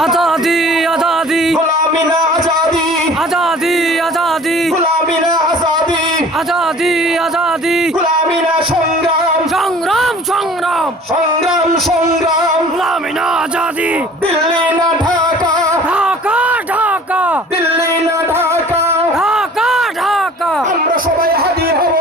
आजादी आजादी गुलामी ना आजादी आजादी आजादी गुलामी ना आजादी आजादी आजादी गुलामी ना संग्राम संग्राम संग्राम संग्राम संग्राम गुलामी ना आजादी दिल्ली ना ढाका ढाका ढाका दिल्ली ना ढाका ঢাকা ঢাকা আমরা সবাই হাদি হব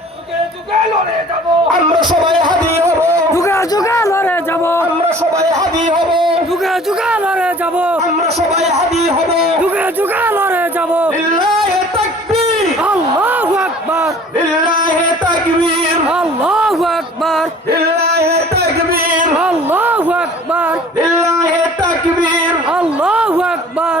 যুগে যুগে লড়ে যাব আমরা সবাই হাদি হব যুগে যুগে লড়ে যাব আমরা সবাই হাদি হব যুগে যুগে লড়ে যাব আমরা সবাই হাদি হব যুগে যুগে লড়ে যাব লিল্লাহি তাকবীর আল্লাহু আকবার লিল্লাহি তাকবীর আল্লাহু আকবার লিল্লাহি তাকবীর আল্লাহু আকবার লিল্লাহি তাকবীর আল্লাহু আকবার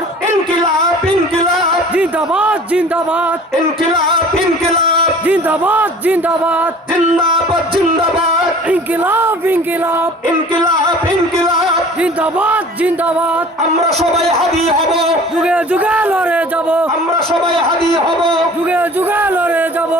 ইনকিলাব ইনকিলাব জিন্দাবাদ জিন্দাবাদ ইনকিলাব ইনকিলাব জিন্দাবাদ জিন্দাবাদ জিন্দাবাদ জিন্দাবাদ ইনকিলাব ইনকিলাব ইনকিলাব ইনকিলাব জিন্দাবাদ জিন্দাবাদ আমরা সবাই হাদি হব যুগে যুগে লড়ে যাব আমরা সবাই হাদি হব যুগে যুগে লড়ে যাব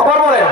আবার বলেন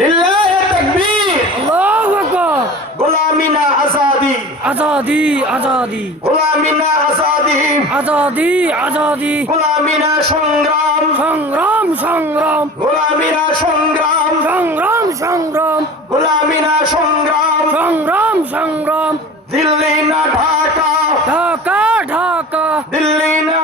লিল্লাহি তাকবীর আল্লাহু আকবার গোলামি না আজাদি আজাদি আজাদি গোলামি না আজাদি আজাদি আজাদি গোলামি না সংগ্রাম সংগ্রাম সংগ্রাম গোলামি না সংগ্রাম সংগ্রাম সংগ্রাম গোলামি না সংগ্রাম সংগ্রাম সংগ্রাম দিল্লি না ঢাকা ঢাকা ঢাকা দিল্লি না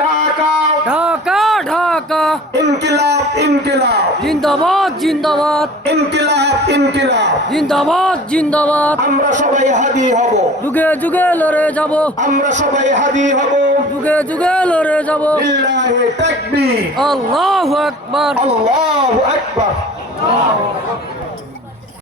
ঢাকা ঢাকা ঢাকা ইনকিলাব ইনকিলাব জিন্দাবাদ জিন্দাবাদ ইনকিলাব ইনকিলাব জিন্দাবাদ জিন্দাবাদ আমরা সবাই হাদি হব যুগে যুগে লড়ে যাব আমরা সবাই হাদি হব যুগে যুগে লড়ে যাব লিল্লাহি তাকবীর আল্লাহু আকবার আল্লাহু আকবার